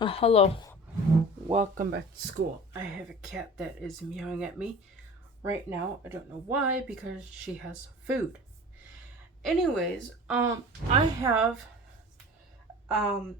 Hello. Welcome back to school. I have a cat that is meowing at me right now. I don't know why, because she has food. Anyways, I have um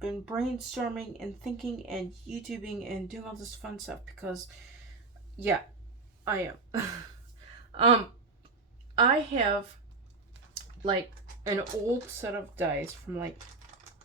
been brainstorming and thinking and YouTubing and doing all this fun stuff because yeah, I am. um, I have like an old set of dice from like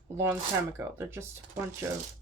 a long time ago. They're just a bunch of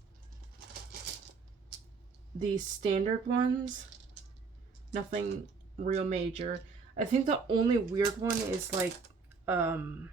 these standard ones. Nothing real major. I think the only weird one is like um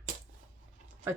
a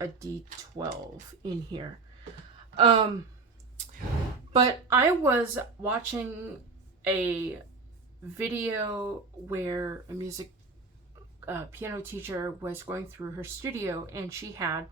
a D12 in here. Um but I was watching a video where a music piano teacher was going through her studio and she had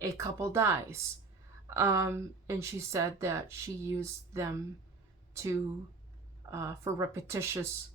a couple dice. And she said that she used them to for repetitious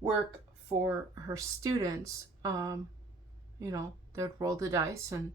work for her students. They'd roll the dice, and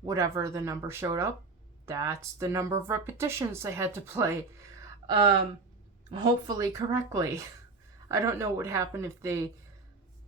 whatever the number showed up, that's the number of repetitions they had to play. Um, Hopefully correctly. I don't know what happened if they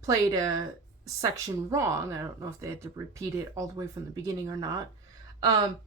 played a section wrong. I don't know if they had to repeat it all the way from the beginning or not. Um,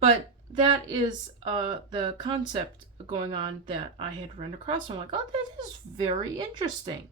but that is the concept going on that I had run across. I'm like, oh, that is very interesting.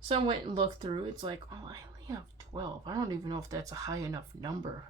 So I went and looked through. It's like, oh, I only have 12. I don't even know if that's a high enough number.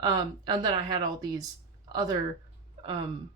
And then I had all these other um,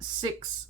six,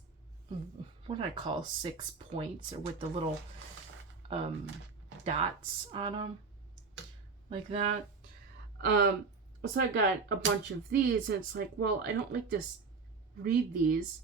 what do I call 6 points, or with the little um, dots on them, like that. Um, so I got a bunch of these, and it's like, well, I don't like to read these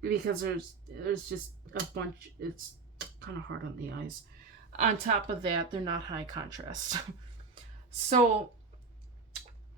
because there's just a bunch. It's kind of hard on the eyes. On top of that, they're not high contrast. So,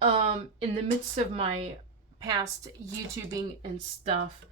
in the midst of my past YouTubing and stuff,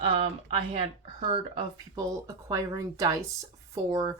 I had heard of people acquiring dice for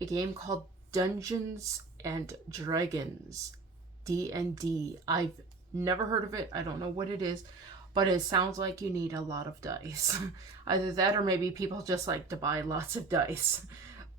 a game called Dungeons and Dragons, D&D. I've never heard of it. I don't know what it is, but it sounds like you need a lot of dice. Either that, or maybe people just like to buy lots of dice.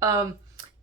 Um,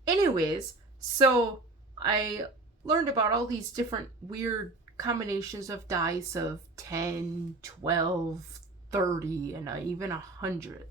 Anyways, so I learned about all these different weird combinations of dice of 10, 12, 30, and even 100.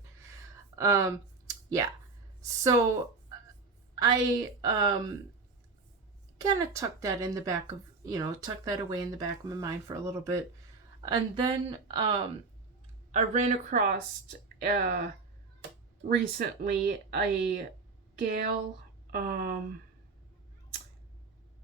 Um, yeah. So I kind of tucked that in the back of, tucked that away in the back of my mind for a little bit. And then I ran across recently a gal,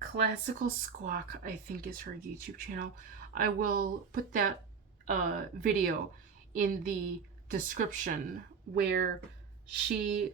Classical Squawk, I think is her YouTube channel. I will put that video in the description, where she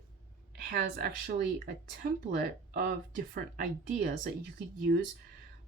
has actually a template of different ideas that you could use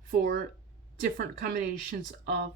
for different combinations of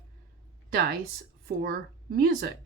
dice for music.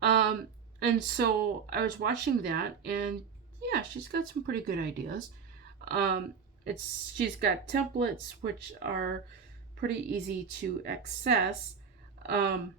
Um, and so I was watching that, and yeah, she's got some pretty good ideas. Um, she's got templates which are pretty easy to access. Um,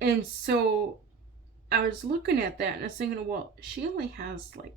and so I was looking at that and I was thinking, well, she only has like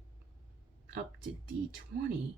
up to D20,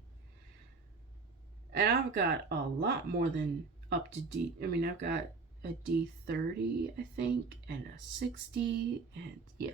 and I've got a lot more than up to D. I mean, I've got a D30, I think, and a 60, and yeah.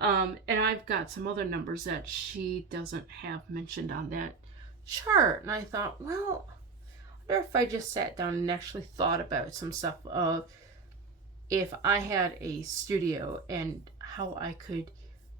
And I've got some other numbers that she doesn't have mentioned on that chart. And I thought, well, I wonder if I just sat down and actually thought about some stuff of if I had a studio and how I could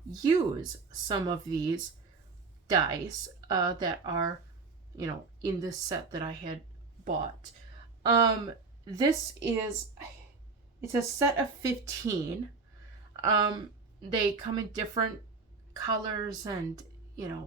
use some of these dice that are, in this set that I had bought. This is, it's a set of 15. They come in different colors and,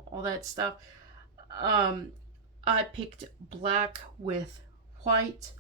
all that stuff. I picked black with white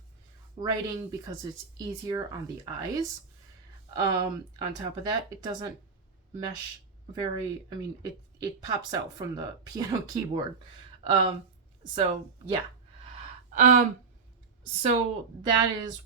writing because it's easier on the eyes. On top of that, it doesn't mesh very, it pops out from the piano keyboard. So, yeah. Um, so that is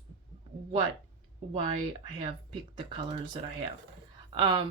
what why I have picked the colors that I have.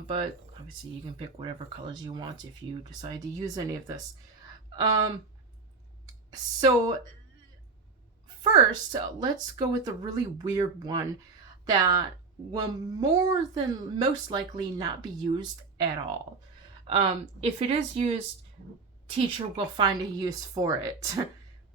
But obviously you can pick whatever colors you want if you decide to use any of this. So first, let's go with the really weird one that will more than most likely not be used at all. If it is used, teacher will find a use for it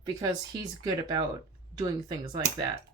because he's good about doing things like that.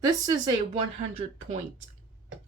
This is a 100 point,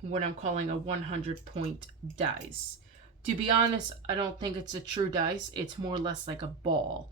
what I'm calling a 100 point dice. To be honest, I don't think it's a true dice. It's more or less like a ball.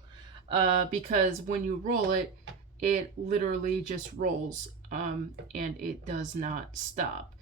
Because when you roll it, it literally just rolls and it does not stop.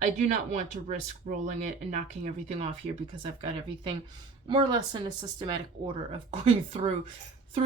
I do not want to risk rolling it and knocking everything off here because I've got everything more or less in a systematic order of going through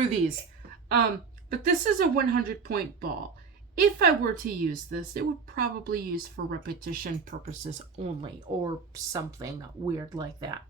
these. But this is a 100 point ball. If I were to use this, it would probably use for repetition purposes only or something weird like that.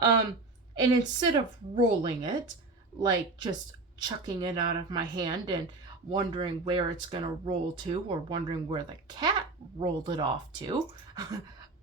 And instead of rolling it, like just chucking it out of my hand and wondering where it's going to roll to or wondering where the cat rolled it off to,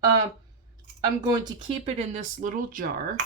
I'm going to keep it in this little jar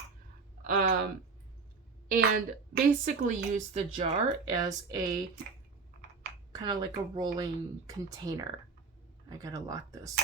and basically use the jar as a kind of like a rolling container. I gotta lock this.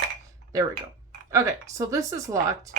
There we go. Okay, so this is locked.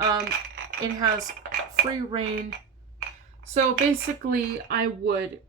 It has free reign. So basically I would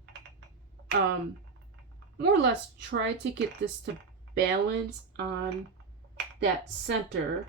more or less try to get this to balance on that center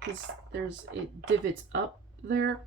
because it divots up there.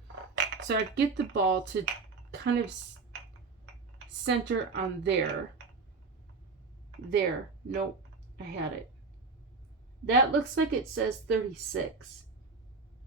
So I'd get the ball to kind of center on there. There. Nope. I had it. That looks like it says 36.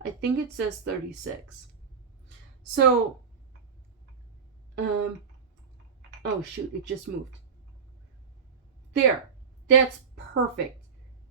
I think it says 36. So, oh shoot, it just moved. There. That's perfect.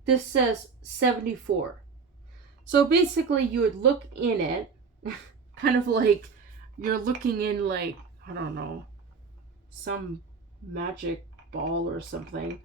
This says 74. So basically you would look in it, kind of like you're looking in like, I don't know, some magic ball or something,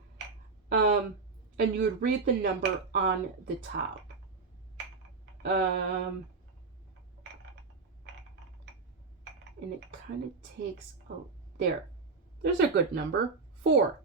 and you would read the number on the top. And it kind of takes, oh, there's a good number, 4.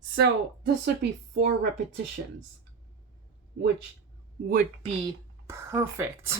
So this would be 4 repetitions, which would be perfect.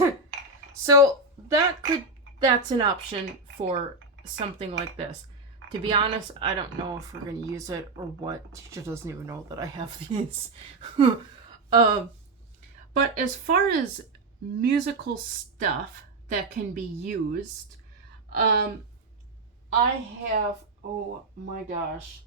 So that's an option for something like this. To be honest, I don't know if we're going to use it or what. Teacher doesn't even know that I have these. But as far as musical stuff that can be used, I have, oh my gosh,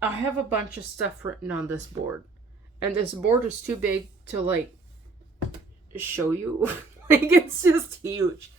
I have a bunch of stuff written on this board. And this board is too big to like show you. Like it's just huge.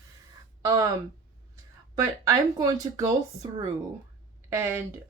But I'm going to go through and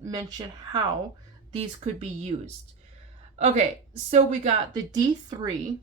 mention how these could be used. Okay, so we got the D3.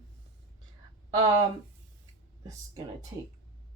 This is gonna take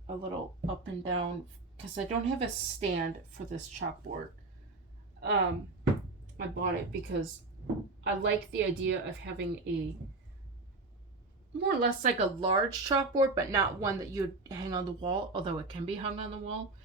a little up and down because I don't have a stand for this chalkboard. I bought it because I like the idea of having a more or less like a large chalkboard, but not one that you'd hang on the wall, although it can be hung on the wall.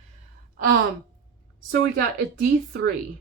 So we got a D3.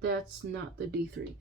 That's not the D3.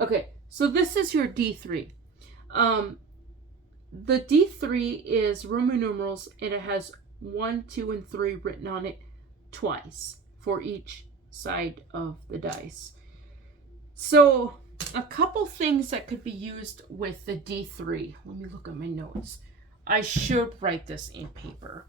Okay, so this is your D3. The D3 is Roman numerals, and it has 1, 2, and 3 written on it twice for each side of the dice. So a couple things that could be used with the D3. Let me look at my notes. I should write this in paper.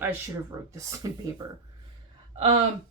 I should have wrote this in paper. The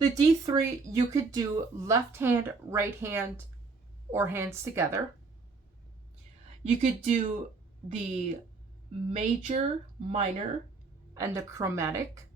D3, you could do left hand, right hand, or hands together. You could do the major, minor, and the chromatic.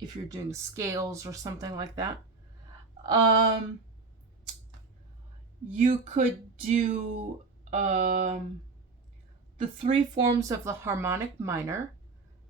If you're doing scales or something like that. You could do the the three forms of the harmonic minor,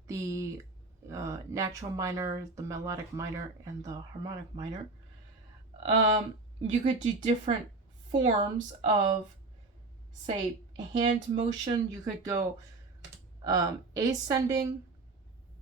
the natural minor, the melodic minor, and the harmonic minor. You could do different forms of, say, hand motion. You could go ascending,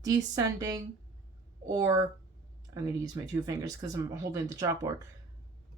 descending, or I'm going to use my two fingers because I'm holding the chalkboard,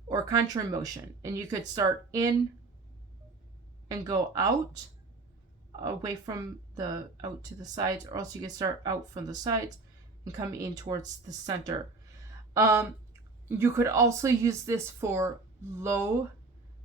or contra motion. And you could start in and go out, away from the, out to the sides, or else you could start out from the sides and come in towards the center. You could also use this for low,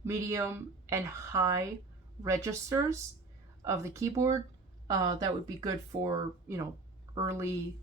medium, and high registers of the keyboard. That would be good for, early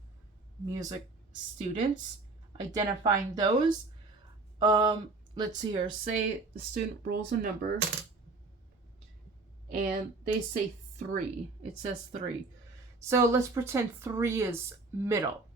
music students, identifying those. Let's see here. Say the student rolls a number and they say 3. It says 3. So let's pretend 3 is middle.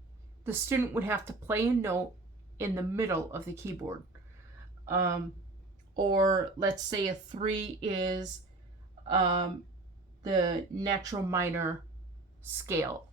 The student would have to play a note in the middle of the keyboard. Or let's say a 3 is the natural minor scale.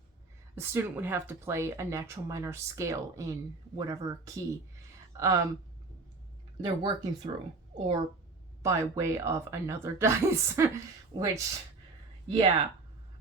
The student would have to play a natural minor scale in whatever key they're working through, or by way of another dice, which, yeah,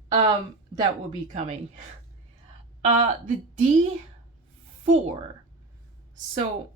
that will be coming. The D4. So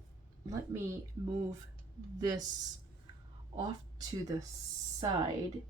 let me move this off to the side.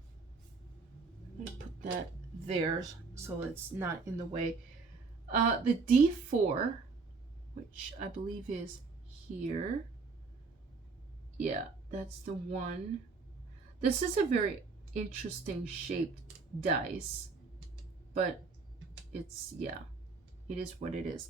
I'm going to put that there so it's not in the way. The D4, which I believe is here. Yeah, that's the one. This is a very interesting shaped dice, but it's, yeah, it is what it is.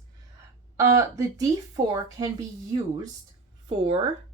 The D4 can be used for,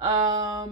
let's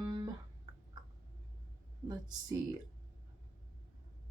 see,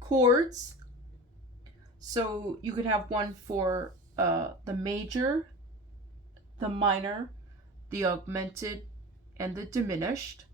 chords. So you could have one for the major, the minor, the augmented, and the diminished.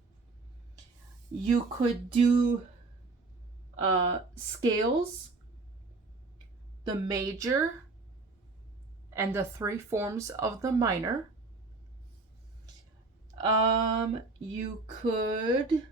You could do scales, the major, and the 3 forms of the minor. You could,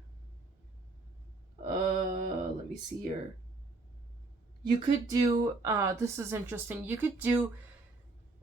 let me see here. You could do, this is interesting, you could do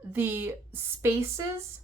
the spaces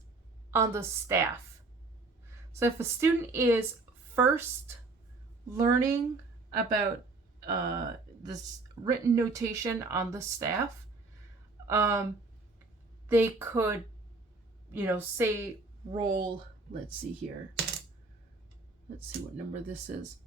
on the staff. So if a student is first learning about this written notation on the staff, they could, say roll, let's see here. Let's see what number this is.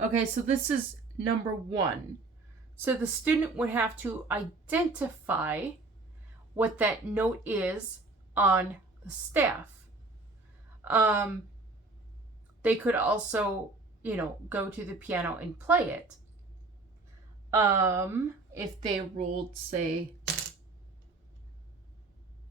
Okay, so this is number 1. So the student would have to identify what that note is on the staff. They could also, go to the piano and play it. If they rolled, say,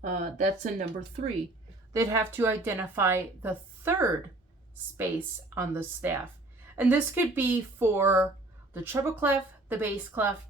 that's a number 3, they'd have to identify the 3rd space on the staff. And this could be for the treble clef, the bass clef,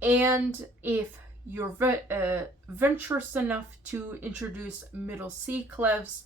and if you're venturous enough to introduce middle C clefs,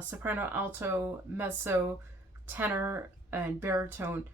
soprano, alto, mezzo, tenor, and baritone.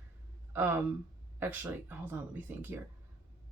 Actually, hold on, let me think here.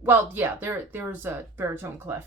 Well, yeah, there's a baritone clef,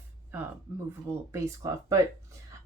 movable bass clef. But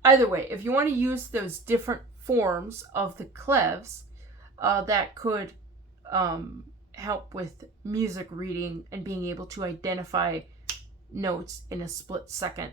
either way, if you want to use those different forms of the clefs, that could help with music reading and being able to identify notes in a split second.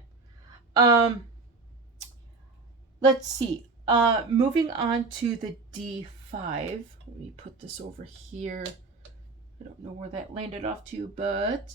Let's see. Moving on to the D5. Let me put this over here. I don't know where that landed off to, but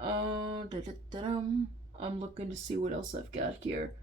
I'm looking to see what else I've got here.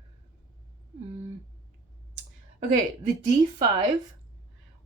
Okay, the D5,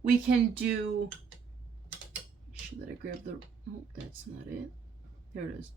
we can do, make sure that I grab the, oh, that's not it. There it is.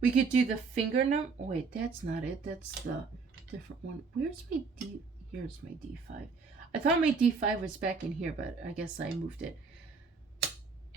We could do the finger num, oh wait, that's not it. That's the different one. Where's my D, here's my D5. I thought my D5 was back in here, but I guess I moved it.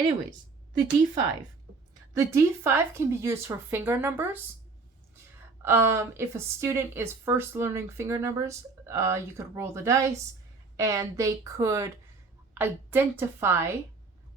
Anyways, the D5. The D5 can be used for finger numbers. If a student is first learning finger numbers, you could roll the dice and they could identify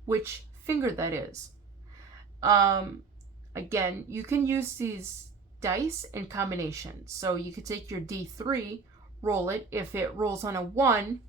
which finger that is. Again, you can use these dice in combination. So you could take your D3, roll it. If it rolls on a 1,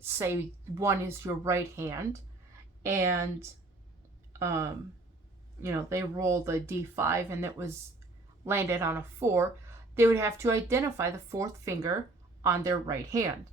say 1 is your right hand, and they roll the D5 and it was landed on a 4, they would have to identify the 4th finger on their right hand.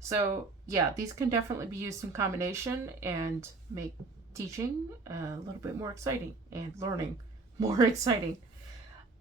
So yeah, these can definitely be used in combination and make teaching a little bit more exciting and learning more exciting.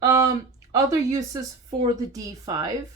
Other uses for the D5,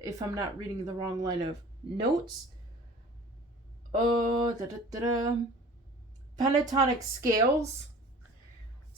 if I'm not reading the wrong line of notes, pentatonic scales.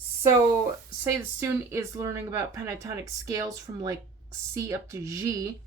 So say the student is learning about pentatonic scales from like C up to G,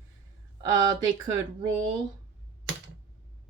they could roll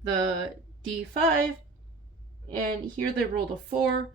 the D5, and here they rolled a 4.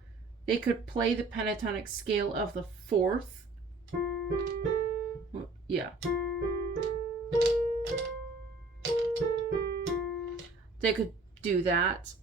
They could play the pentatonic scale of the 4th. Yeah. They could do that.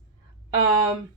I'm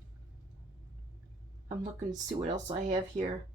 looking to see what else I have here.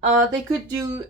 They could do,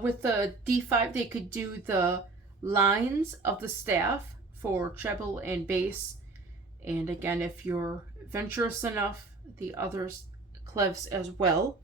with the D5, they could do the lines of the staff for treble and bass. And again, if you're venturous enough, the other clefs as well.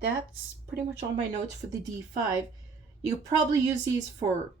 That's pretty much all my notes for the D5. You could probably use these for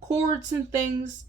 chords and things.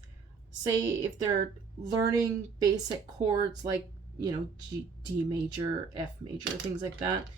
Say if they're learning basic chords like G, D major, F major, things like that.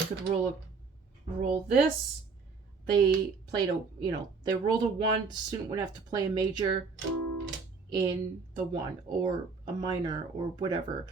You could roll this. They they rolled a 1. The student would have to play a major in the 1 or a minor or whatever,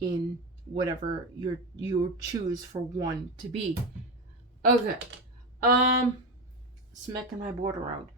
in whatever you choose for 1 to be. Okay. Smacking my board around.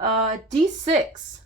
D6.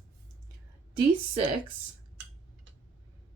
D6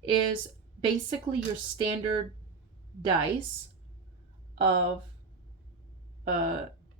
is basically your standard dice of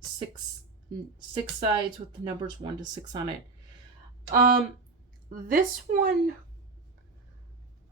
6 sides with the numbers 1 to 6 on it. This one,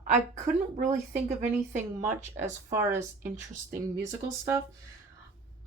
I couldn't really think of anything much as far as interesting musical stuff,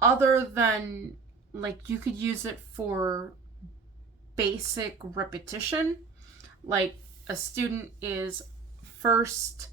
other than like you could use it for basic repetition. Like a student is first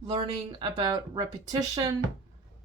learning about repetition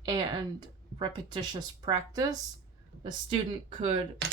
and repetitious practice. The student could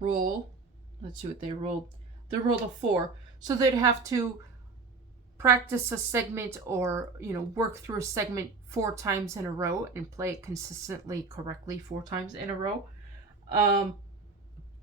roll, let's see what they rolled. They rolled a 4. So they'd have to practice a segment or, work through a segment 4 times in a row and play it consistently correctly 4 times in a row.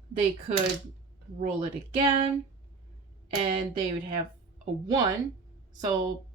They could roll it again and they would have a 1. So,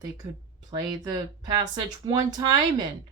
they could play the passage 1 time and,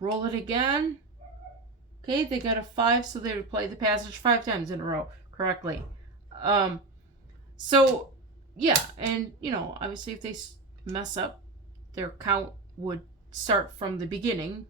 roll it again. Okay, they got a 5, so they would play the passage 5 times in a row correctly. So, yeah, and, obviously if they mess up, their count would start from the beginning.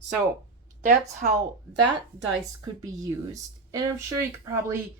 So that's how that dice could be used. And I'm sure you could probably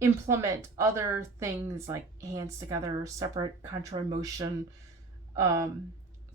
implement other things like hands together, separate contra motion,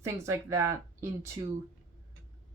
things like that into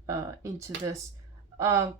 this. I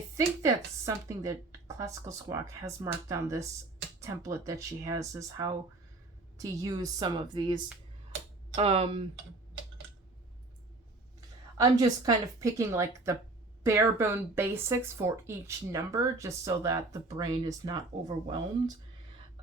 think that's something that Classical Squawk has marked on this template that she has, is how to use some of these. I'm just kind of picking like the bare bone basics for each number, just so that the brain is not overwhelmed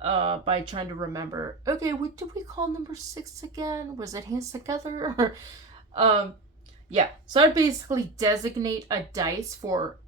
by trying to remember, okay, what did we call number 6 again? Was it hands together? Yeah, so I'd basically designate a dice for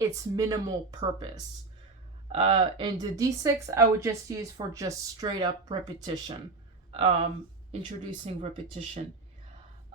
its minimal purpose. And the D6 I would just use for just straight up repetition, introducing repetition.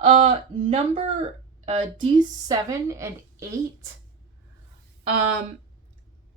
Number D7 and 8,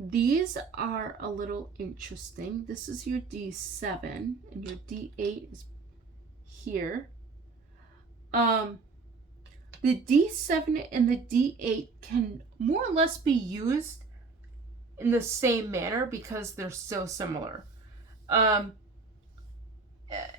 these are a little interesting. This is your D7 and your D8 is here. The D7 and the D8 can more or less be used in the same manner because they're so similar.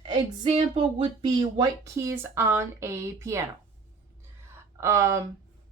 Example would be white keys on a piano.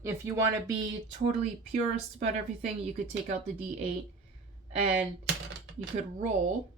If you want to be totally purist about everything, you could take out the D8 and you could roll,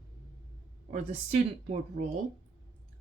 or the student would roll,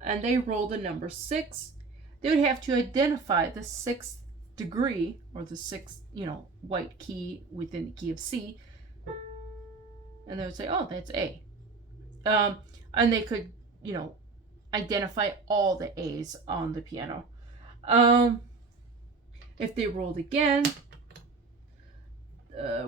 and they roll the number 6. They would have to identify the 6th degree, or the 6th, white key within the key of C, and they would say, oh, that's A. And they could, identify all the A's on the piano. If they rolled again,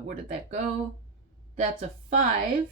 where did that go? That's a 5.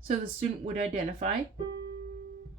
So the student would identify,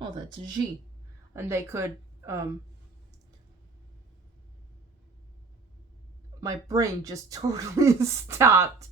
oh, that's a G. And they could, my brain just totally stopped.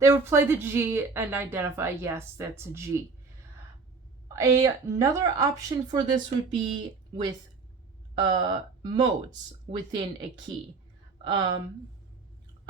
They would play the G and identify, yes, that's a G. Another option for this would be with modes within a key.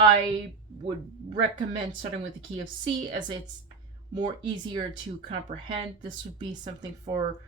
I would recommend starting with the key of C as it's more easier to comprehend. This would be something for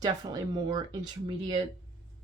definitely more intermediate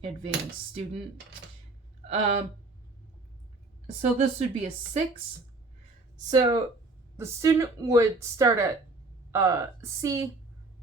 advanced student. So this would be a 6. So the student would start at C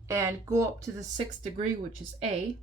and go up to the 6th degree, which is A.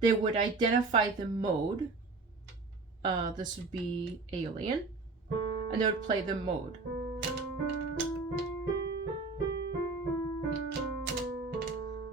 They would identify the mode. This would be alien. And they would play the mode.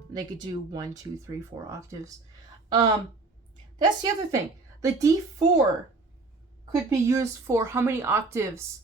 They could do 1, 2, 3, 4 octaves. That's the other thing. The D4 could be used for how many octaves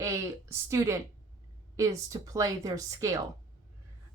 a student is to play their scale.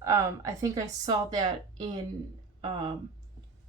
I think I saw that in on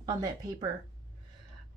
that paper.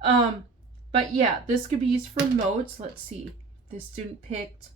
But yeah, this could be used for modes. Let's see. The student picked,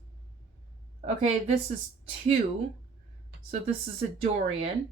okay, this is 2. So this is a Dorian.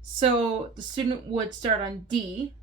So the student would start on D.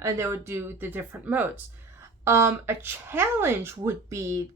And they would do the different modes. A challenge would be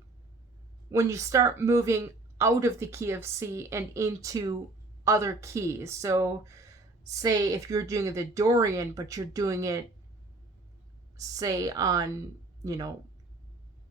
when you start moving out of the key of C and into other keys. So say if you're doing the Dorian, but you're doing it, say, on, the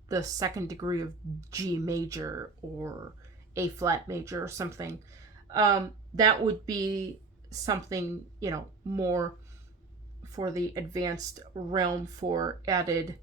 2nd degree of G major or A flat major or something, that would be something, more for the advanced realm for added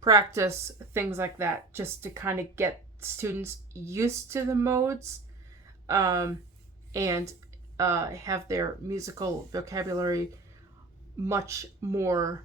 practice, things like that, just to kind of get students used to the modes and have their musical vocabulary much more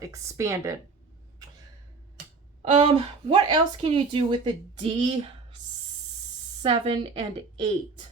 expanded. What else can you do with the D7 and 8?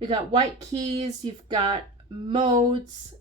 We got white keys, you've got modes,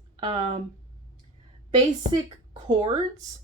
basic chords.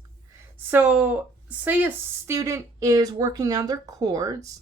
So say a student is working on their chords,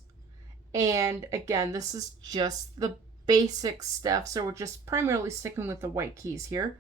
and again, this is just the basic stuff, so we're just primarily sticking with the white keys here.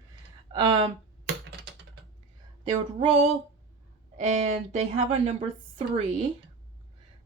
They would roll, and they have a number 3.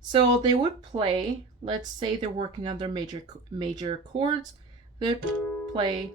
So they would play, let's say they're working on their major chords, they'd play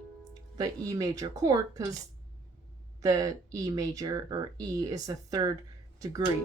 the E major chord because the E major, or E, is the 3rd degree.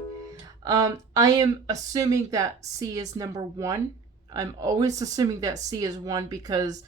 I am assuming that C is number 1. I'm always assuming that C is 1 because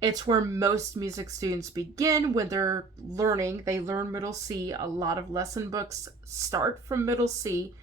it's where most music students begin when they're learning. They learn middle C. A lot of lesson books start from middle C.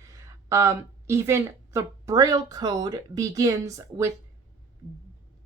Even the Braille code begins with,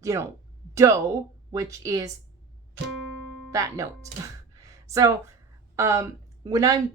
Do, which is that note. So when I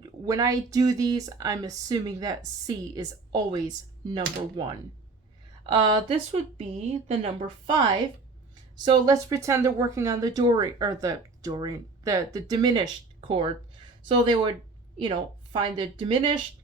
do these, I'm assuming that C is always number 1. This would be the number 5. So let's pretend they're working on the diminished chord. So they would, find the diminished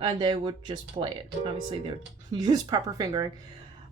and they would just play it. Obviously, they would use proper fingering.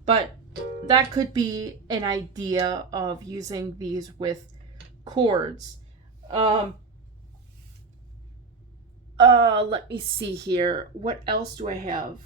But that could be an idea of using these with chords. Let me see here. What else do I have?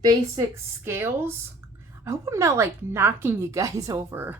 Basic scales. I hope I'm not like knocking you guys over.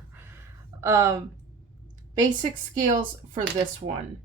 Basic scales for this one.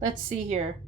Let's see here.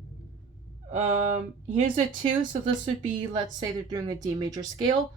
Here's a 2, so this would be, let's say they're doing a D major scale.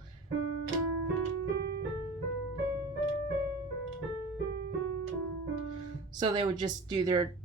So they would just do their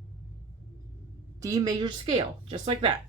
D major scale, just like that.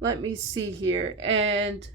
Let me see here. And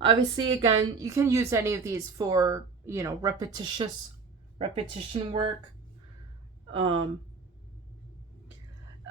obviously, again, you can use any of these for, repetition work.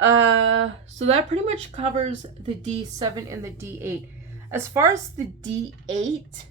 So that pretty much covers the D7 and the D8. As far as the D8,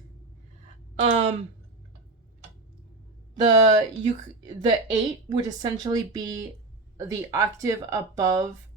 the 8 would essentially be the octave above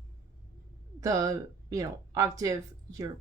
the, octave, your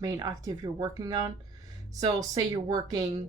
main octave you're working on. So say you're working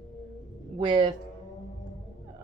with,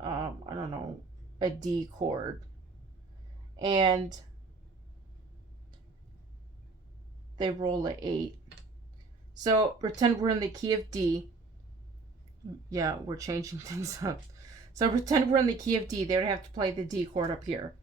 I don't know, a D chord. And they roll a 8. So pretend we're in the key of D. Yeah, we're changing things up. So pretend we're in the key of D. They would have to play the D chord up here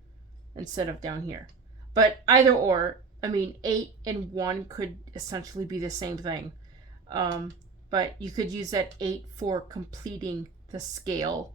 instead of down here. But either or, 8 and 1 could essentially be the same thing. But you could use that 8 for completing the scale.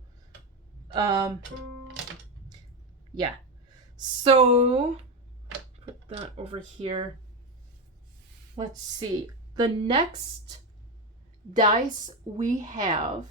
Yeah. So, put that over here. Let's see. The next dice we have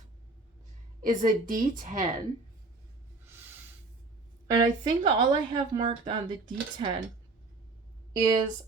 is a D10. And I think all I have marked on the D10 is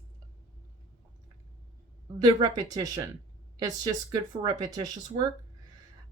the repetition. It's just good for repetitious work.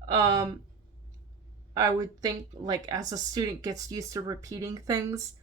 I would think, like, as a student gets used to repeating things,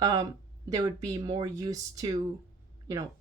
they would be more used to,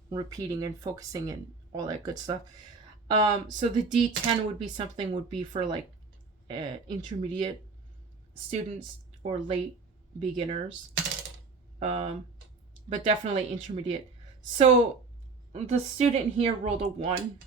repeating and focusing and all that good stuff. So the D10 would be for like intermediate students or late beginners, but definitely intermediate. So the student here rolled a 1.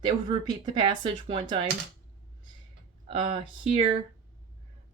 They would repeat the passage 1 time. Here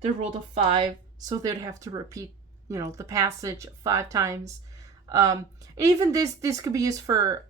they rolled a 5, so they'd have to repeat, the passage 5 times. Even this could be used for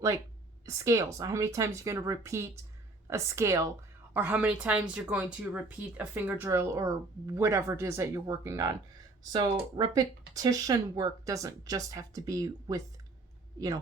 like scales. How many times you're going to repeat a scale, or how many times you're going to repeat a finger drill, or whatever it is that you're working on. So repetition work doesn't just have to be with,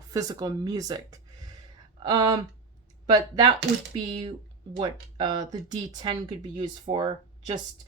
physical music. But that would be what the D10 could be used for. Just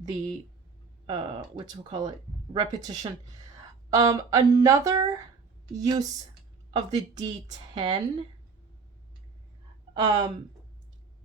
the repetition. Another use of the D10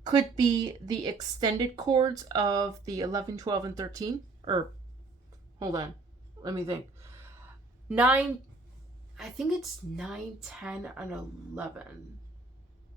could be the extended chords of the 11, 12, and 13. Or, hold on, let me think. 9, I think it's 9, 10, and 11.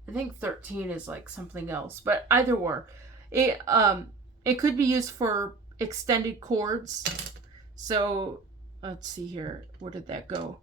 I think 13 is like something else, but either or. It could be used for extended chords. So, let's see here. Where did that go?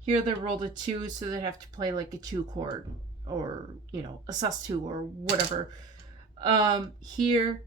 Here they rolled a 2, so they'd have to play like a 2 chord, or, a sus2 or whatever. Here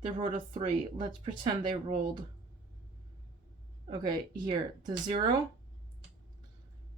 they rolled a 3. Let's pretend they rolled, okay, here, the 0.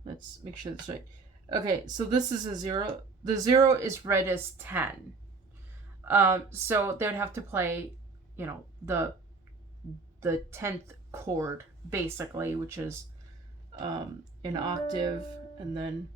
Let's make sure that's right. Okay, so this is a 0. The 0 is read as 10. So they would have to play, the 10th chord, basically, which is an octave and then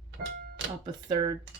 up a third.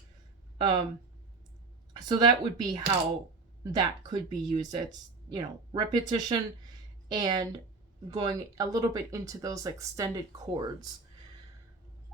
So that would be how that could be used. It's, repetition and going a little bit into those extended chords.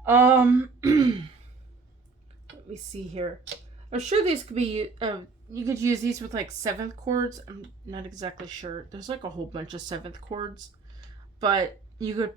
Let me see here. I'm sure these could be you could use these with like seventh chords. I'm not exactly sure. There's like a whole bunch of seventh chords, but you could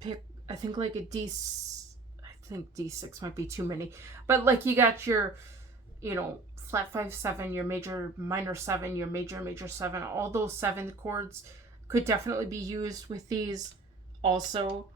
pick, I think like a D. I think D6 might be too many, but like you got your, flat 5 7, your major minor 7, your major 7. All those seventh chords could definitely be used with these also.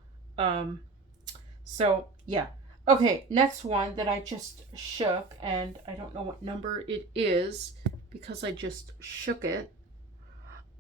So yeah. Okay, next one that I just shook, and I don't know what number it is because I just shook it.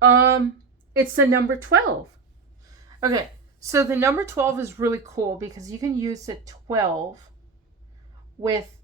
It's the number 12. Okay, so the number 12 is really cool because you can use the 12 with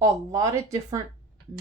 a lot of different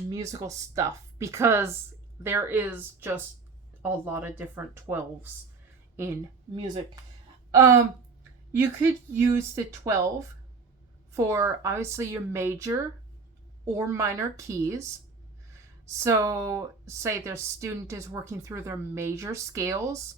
musical stuff because there is just a lot of different 12s in music. You could use the 12 for obviously your major or minor keys. So, say their student is working through their major scales,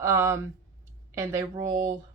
and they roll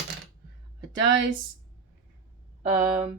a dice. They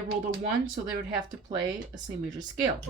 rolled a 1, so they would have to play a C major scale.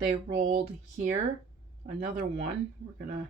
They rolled here another 1. We're gonna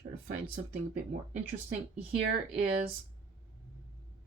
try to find something a bit more interesting. Here is,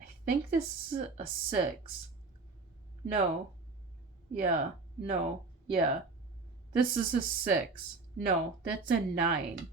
I think this is a 6. No. Yeah. No. Yeah. This is a 6. No, that's a 9.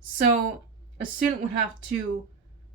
So a student would have to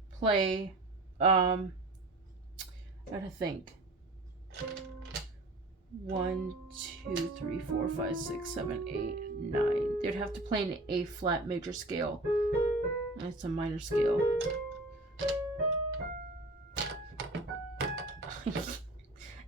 play, I gotta think. 1, 2, 3, 4, 5, 6, 7, 8, 9. They'd have to play an A flat major scale. It's a minor scale.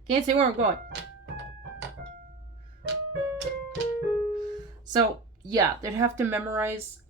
Can't see where I'm going. So yeah, they'd have to memorize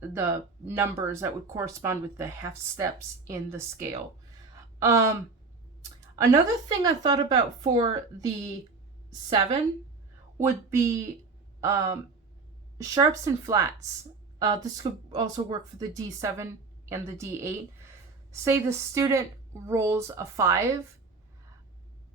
the numbers that would correspond with the half steps in the scale. Another thing I thought about for the 7 would be sharps and flats. This could also work for the D7 and the D8. Say the student rolls a 5.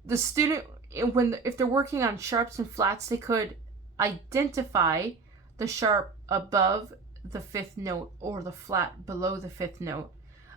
The student, if they're working on sharps and flats, they could identify the sharp above the 5th note or the flat below the 5th note.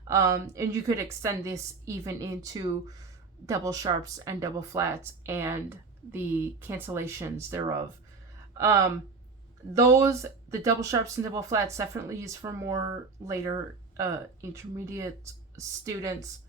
And you could extend this even into double sharps and double flats and the cancellations thereof. The double sharps and double flats definitely used for more later intermediate students.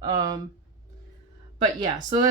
But yeah, so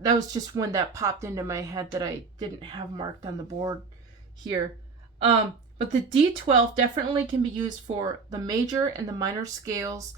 that was just one that popped into my head that I didn't have marked on the board here. But the D12 definitely can be used for the major and the minor scales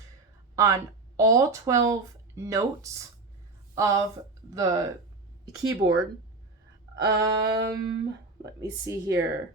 on all 12 notes of the keyboard. Let me see here.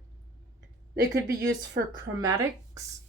They could be used for chromatics.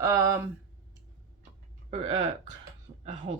Hold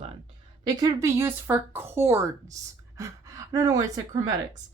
on. They could be used for chords. I don't know why it said chromatics.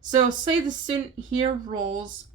So say the student here rolls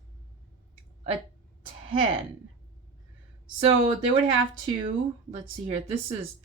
a 10. So they would have to, let's see here, this is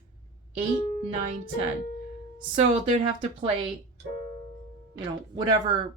8, 9, 10. So they would have to play, whatever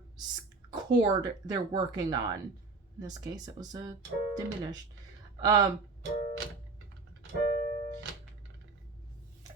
chord they're working on. In this case, it was a diminished.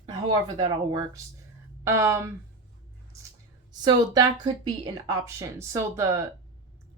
However that all works. So that could be an option. So the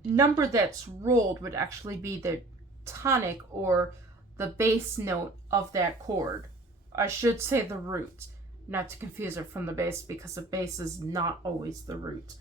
number that's rolled would actually be the tonic or the bass note of that chord. I should say the root, not to confuse it from the bass, because the bass is not always the root,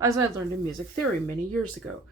as I learned in music theory many years ago.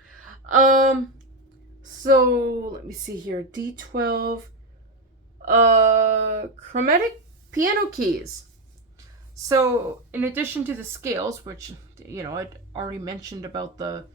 So let me see here. D12. Chromatic piano keys. So in addition to the scales, which I'd already mentioned about the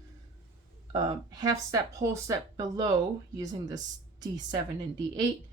half step, whole step below using this D7 and D8.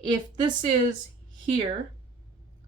If this is here,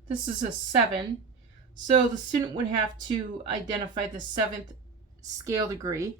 this is a 7. So the student would have to identify the 7th scale degree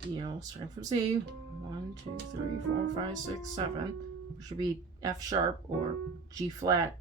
starting from C, 1, 2, 3, 4, 5, 6, 7, which should be F sharp or G flat.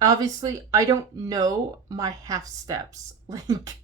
Obviously, I don't know my half steps. Like,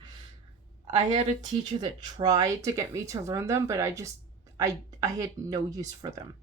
I had a teacher that tried to get me to learn them, but I had no use for them.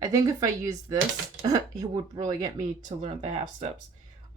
I think if I used this, it would really get me to learn the half steps.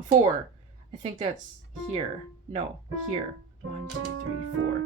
4, I think that's here. No, here. 1, 2, 3, 4.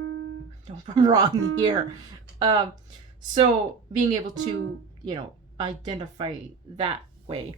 Nope, I'm wrong here. So being able to, identify that way.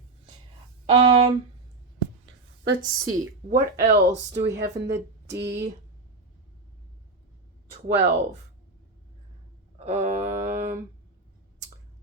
Let's see. What else do we have in the D12?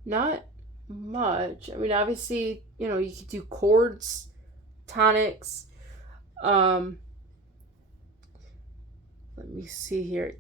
Not much. I mean, obviously, you could do chords, tonics. Let me see here.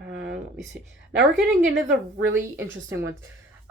Let me see. Now we're getting into the really interesting ones.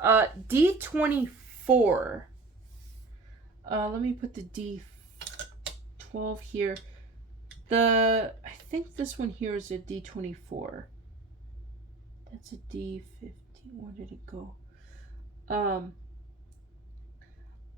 D24. Let me put the D12 here. I think this one here is a D24. That's a D15. Where did it go?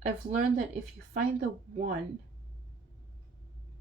I've learned that if you find the 1,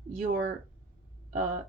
your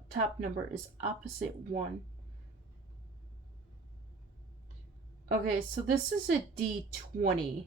top number is opposite 1. Okay, so this is a D20.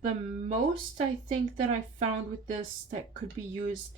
The most I think that I found with this that could be used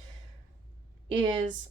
is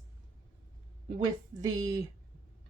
with the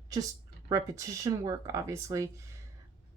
just repetition work, obviously.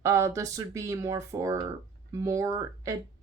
This would be more for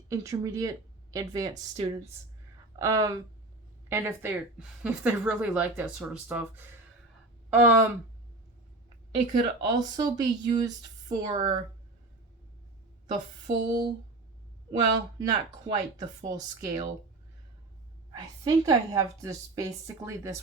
intermediate advanced students. And if they really like that sort of stuff. It could also be used for the full, well, not quite the full scale. I think I have this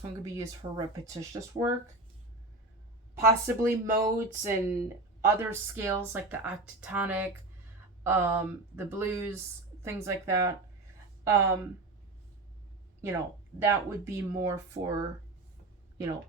one could be used for repetitious work. Possibly modes and other scales like the octatonic, the blues, things like that. That would be more for,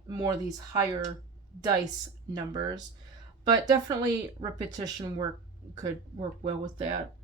more of these higher dice numbers. But definitely repetition work could work well with that.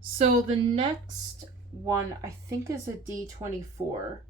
So the next one I think is a D24.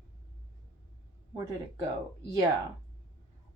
Where did it go? Yeah.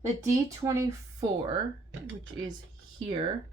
The D24, which is here.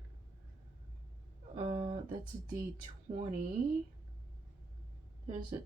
That's a D20. There's a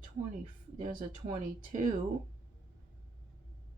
22.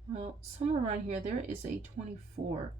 Well, somewhere around here there is a 24.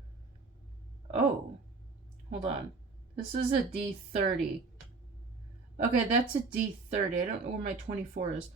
Oh, hold on. This is a D30. Okay, that's a D30. I don't know where my 24 is.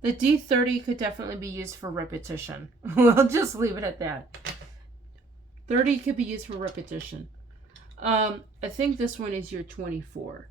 The D30 could definitely be used for repetition. We'll just leave it at that. 30 could be used for repetition. I think this one is your 24.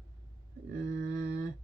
It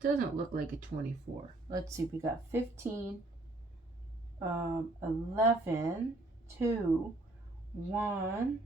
doesn't look like a 24. Let's see. We got 15, 11, 2, 1.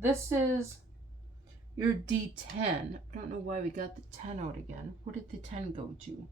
This is your D10. I don't know why we got the 10 out again. Where did the 10 go to?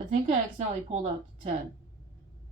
I think I accidentally pulled out the 10.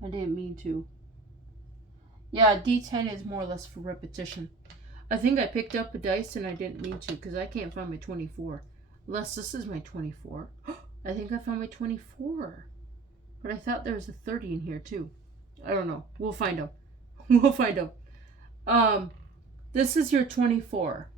I didn't mean to. Yeah, D10 is more or less for repetition. I think I picked up a dice and I didn't mean to because I can't find my 24. Unless this is my 24. I think I found my 24. But I thought there was a 30 in here too. I don't know. We'll find out. We'll find out. This is your 24.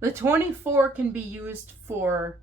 The 24 can be used for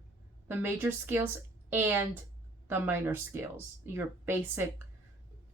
the major scales and the minor scales. Your basic,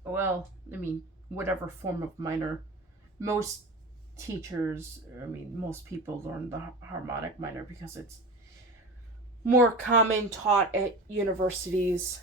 whatever form of minor. Most people learn the harmonic minor because it's more common, taught at universities.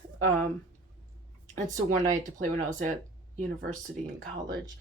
It's the one I had to play when I was at university and college.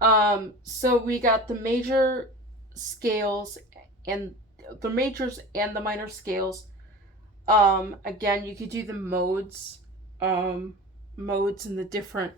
So we got the major scales and the majors and the minor scales. Again, you could do the modes and the different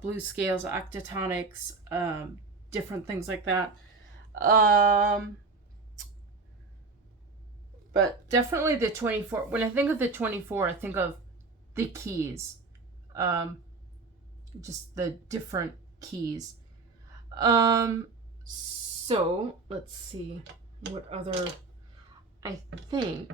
blues scales, octatonics, different things like that. But definitely the 24. When I think of the 24, I think of the keys. Just the different keys. So let's see what other. I think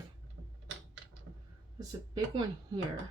there's a big one here.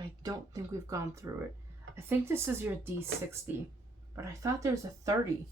I don't think we've gone through it. I think this is your D60, but I thought there's a 30.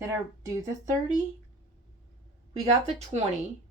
Did I do the 30? We got the 20.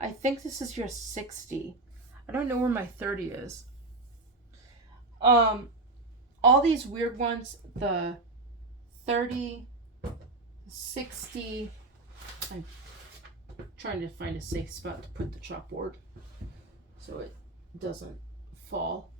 I think this is your 60. I don't know where my 30 is. All these weird ones, the 30, 60. I'm trying to find a safe spot to put the chalkboard so it doesn't fall.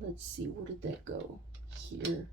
Let's see, where did that go? Here.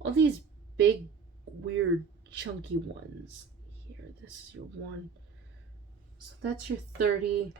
All these big, weird, chunky ones. Here, this is your 1. So that's your 30.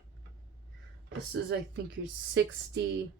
This is, I think, your 60.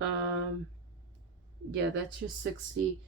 Yeah, that's your 60.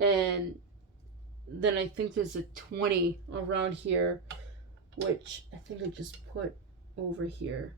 And then I think there's a 20 around here, which I think I just put over here.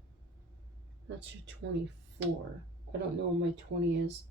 That's your 24. I don't know where my 20 is.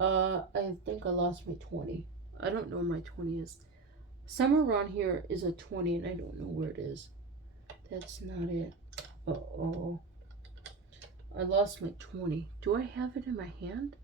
I think I lost my 20. I don't know where my 20 is. Somewhere around here is a 20 and I don't know where it is. That's not it. Uh-oh. I lost my 20. Do I have it in my hand?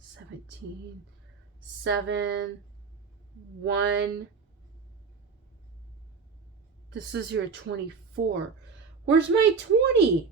17, 7, 1. This is your 24. Where's my 20?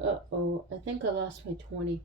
Uh-oh, I think I lost my 20.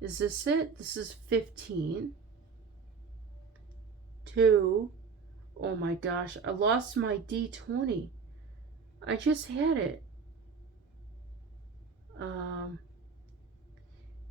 Is this it? This is 15. 2. Oh my gosh, I lost my D20. I just had it.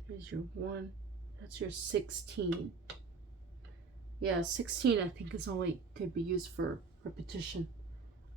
There's your 1. That's your 16. Yeah, 16 I think is only could be used for repetition.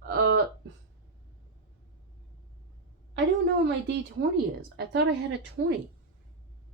I don't know where my D20 is. I thought I had a 20.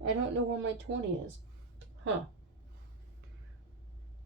I don't know where my 20 is. Huh.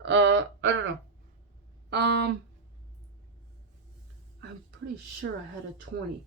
I don't know. I'm pretty sure I had a 20.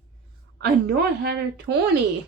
I know I had a 20.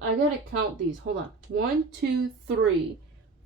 I gotta count these. Hold on. 1, 2, 3,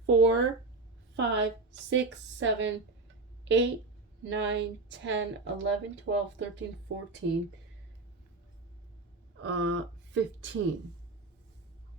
4, 5, 6, 7, 8, 9, 10, 11, 12, 13, 14, 15.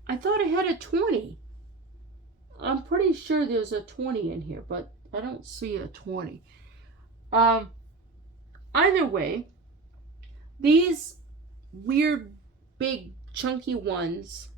I thought I had a 20. I'm pretty sure there's a 20 in here, but I don't see a 20. Either way, these weird, big, chunky ones,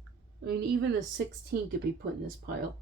I mean, even the 16 could be put in this pile.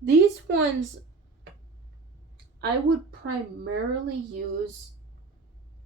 These ones, I would primarily use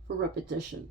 for repetition.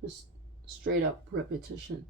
Just straight up repetition.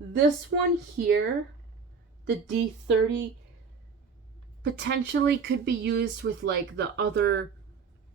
This one here, the D30, potentially could be used with like the other,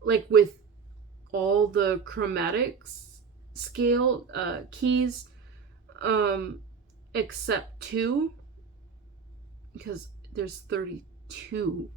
like with all the chromatics scale keys, except 2, because there's 32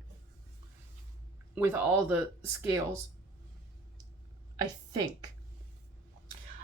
with all the scales. I think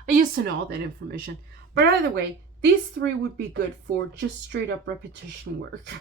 I used to know all that information, but either way, these 3 would be good for just straight up repetition work.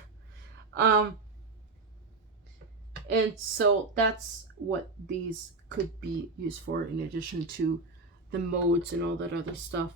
And so that's what these could be used for, in addition to the modes and all that other stuff.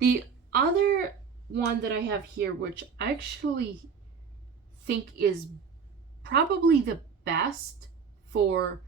The other one that I have here, which I actually think is probably the best for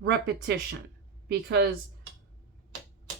repetition, because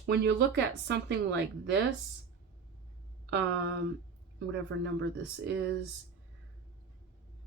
when you look at something like this, whatever number this is,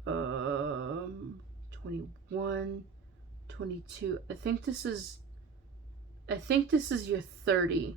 21, 22, I think this is your 30.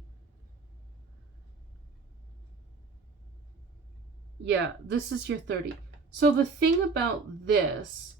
Yeah, this is your 30. So the thing about this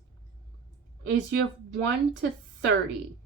is you have 1 to 30.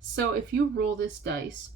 So if you roll this dice,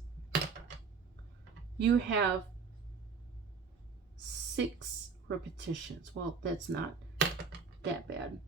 you have 6 6 repetitions. Well, that's not that bad.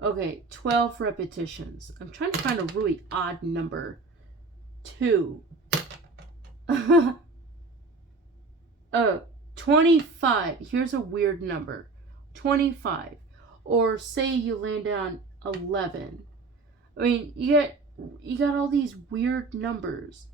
Okay, 12 repetitions. I'm trying to find a really odd number. 2. 25. Here's a weird number. 25. Or say you land on 11. I mean, you got all these weird numbers.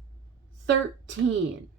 13.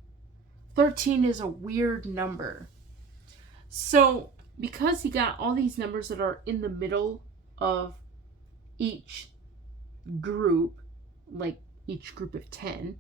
13 is a weird number. So, because you got all these numbers that are in the middle of each group, like each group of 10,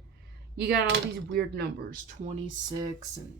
you got all these weird numbers, 26 and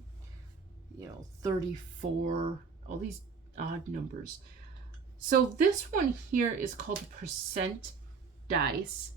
34, all these odd numbers. So this one here is called percent dice.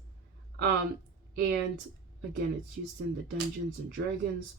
And again, it's used in the Dungeons and Dragons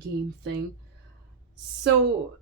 game thing. So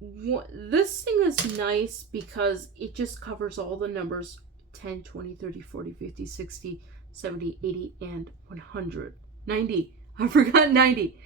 this thing is nice because it just covers all the numbers 10, 20, 30, 40, 50, 60, 70, 80, and 100. 90. I forgot 90.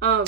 Uh-oh.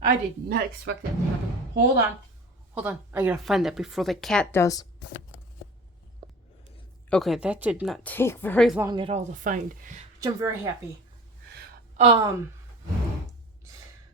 I did not expect that to happen. Hold on. I gotta find that before the cat does. Okay, that did not take very long at all to find, which I'm very happy.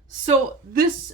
So this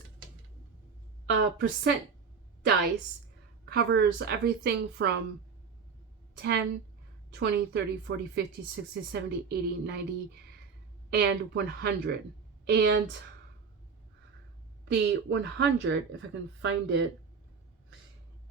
percent dice covers everything from 10, 20, 30, 40, 50, 60, 70, 80, 90, and 100. And the 100, if I can find it,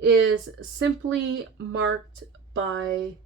is simply marked by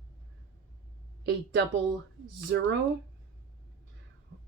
a double 0,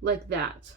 like that.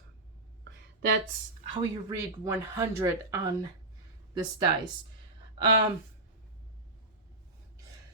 That's how you read 100 on this dice.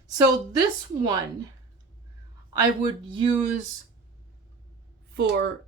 So this one I would use for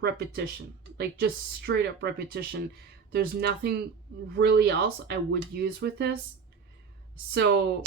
repetition, like just straight up repetition. There's nothing really else I would use with this. So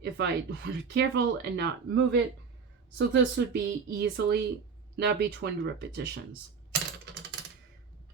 if I want to be careful and not move it, so this would be easily, that'd be 20 repetitions.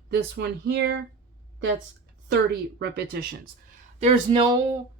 This one here, that's 30 repetitions. There's no,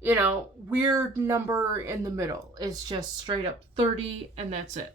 weird number in the middle. It's just straight up 30 and that's it.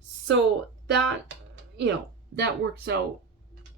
So that, that works out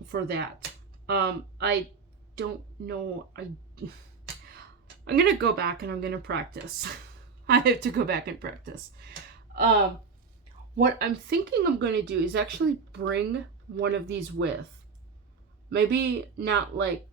for that. I don't know. I'm going to go back and I'm going to practice. I have to go back and practice. What I'm thinking I'm going to do is actually bring one of these with. Maybe not like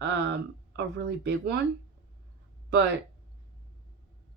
a really big one, but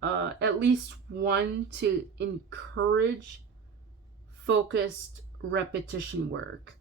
at least one to encourage focused repetition work,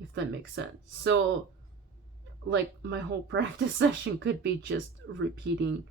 if that makes sense. So like my whole practice session could be just repeating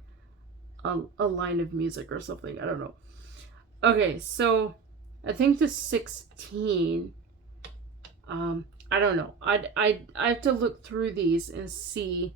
a line of music or something. I don't know. Okay, so I think the 16, I don't know. I have to look through these and see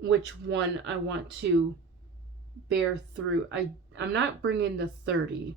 which one I want to bear through. I'm not bringing the 30.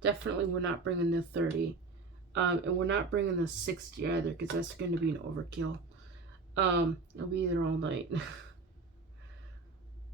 Definitely we're not bringing the 30. And we're not bringing the 60 either, because that's going to be an overkill. I'll be there all night.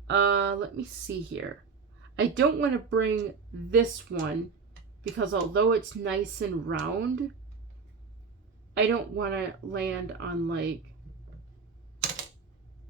Let me see here. I don't want to bring this one because although it's nice and round, I don't want to land on like,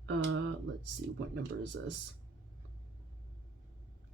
let's see, what number is this?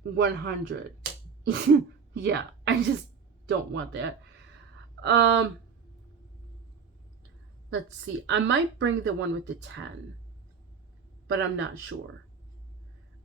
100. Yeah, I just don't want that. Let's see. I might bring the one with the 10, but I'm not sure.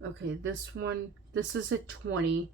Okay, this one, this is a 20.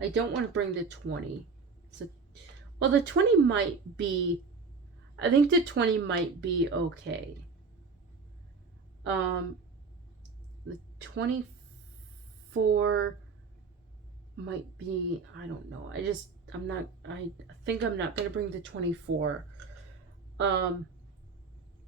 I don't want to bring the 20. Well, the 20 might be, I think the 20 might be okay. The 24 might be, I don't know. I think I'm not going to bring the 24.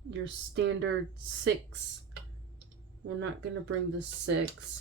Your standard 6. We're not going to bring the 6.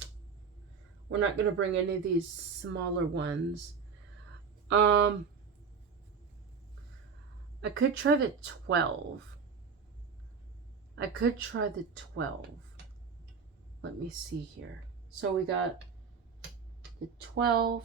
We're not going to bring any of these smaller ones. I could try the 12. I could try the 12. Let me see here. So we got the 12.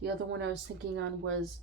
The other one I was thinking on was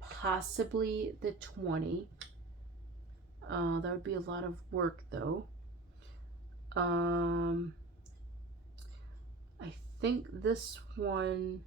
possibly the 20. That would be a lot of work though. I think this one,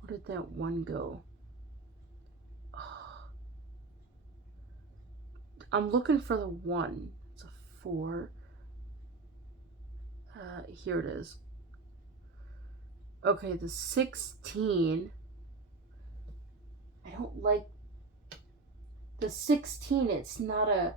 where did that one go? I'm looking for the 1. It's a 4. Here it is. Okay, the 16. I don't like the 16. It's not a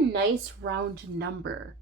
nice round number.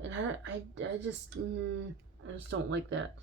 And I just don't like that.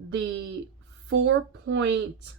The 4-point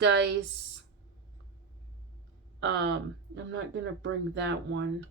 dice. I'm not gonna bring that one,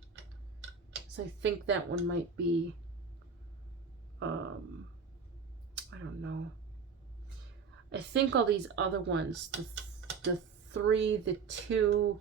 because I think that one might be, I don't know. I think all these other ones, the 3, the 2,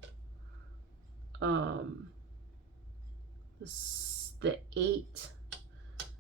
the 8.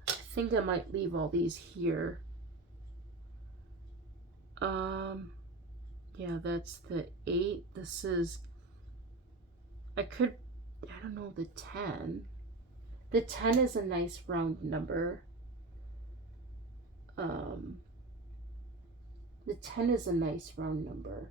I think I might leave all these here. Yeah, that's the 8. This is, I don't know, the 10. The 10 is a nice round number. The 10 is a nice round number.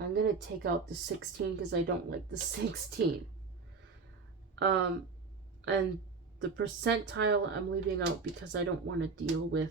I'm going to take out the 16 because I don't like the 16. And the percentile I'm leaving out because I don't want to deal with,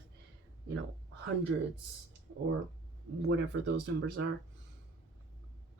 hundreds or whatever those numbers are.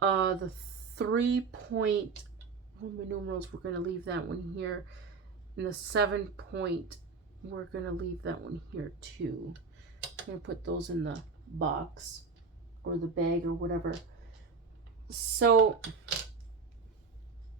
The 3-point Roman numerals, we're going to leave that one here. And the 7-point, we're going to leave that one here too. I'm going to put those in the box or the bag or whatever. So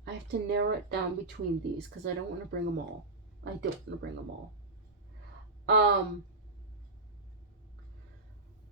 I have to narrow it down between these because I don't want to bring them all.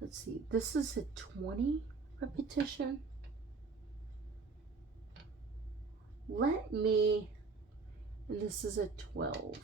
Let's see. This is a 20 repetition. And this is a 12.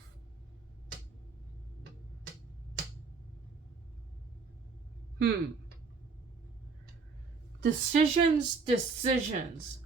Decisions.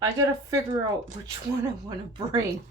I gotta figure out which one I want to bring.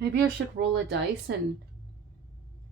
Maybe I should roll a dice and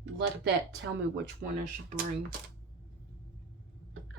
let that tell me which one I should bring.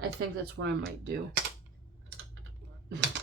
I think that's what I might do.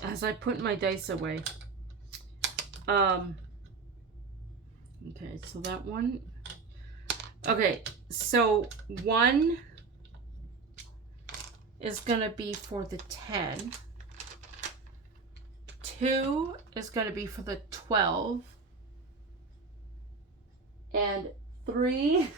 As I put my dice away. Okay, so that one. Okay, so 1 is gonna be for the 10. 2 is gonna be for the 12. And 3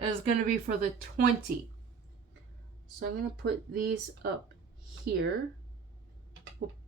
is gonna be for the 20. So I'm gonna put these up here.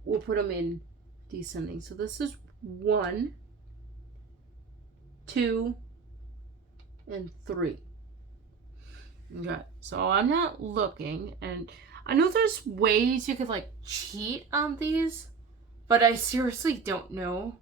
We'll put them in descending. So this is 1, 2, and 3. Okay, so I'm not looking, and I know there's ways you could cheat on these, but I seriously don't know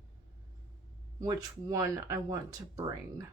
which one I want to bring.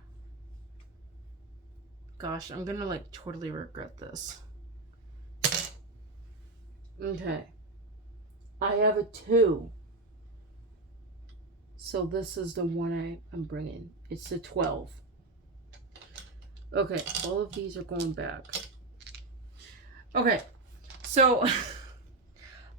Gosh, I'm gonna totally regret this. Okay. I have a 2. So this is the one I'm bringing. It's the 12. Okay, all of these are going back. Okay, so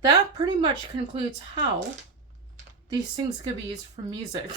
that pretty much concludes how these things could be used for music.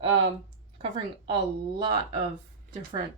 Covering a lot of different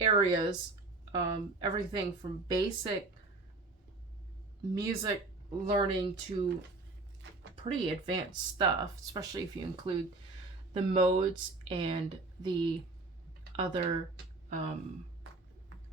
areas. Everything from basic music learning to pretty advanced stuff, especially if you include the modes and the other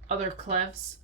clefs.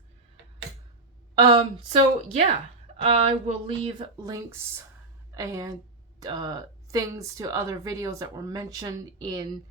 So yeah, I will leave links and things to other videos that were mentioned in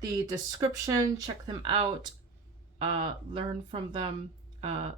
the description. Check them out. Learn from them.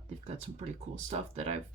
They've got some pretty cool stuff that I've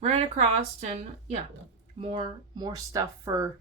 ran across, and yeah, more stuff for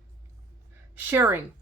sharing.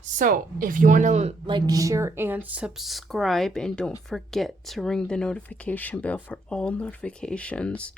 So if you want to like, share, and subscribe, and don't forget to ring the notification bell for all notifications.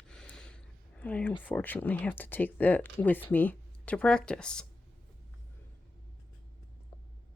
I unfortunately have to take that with me to practice.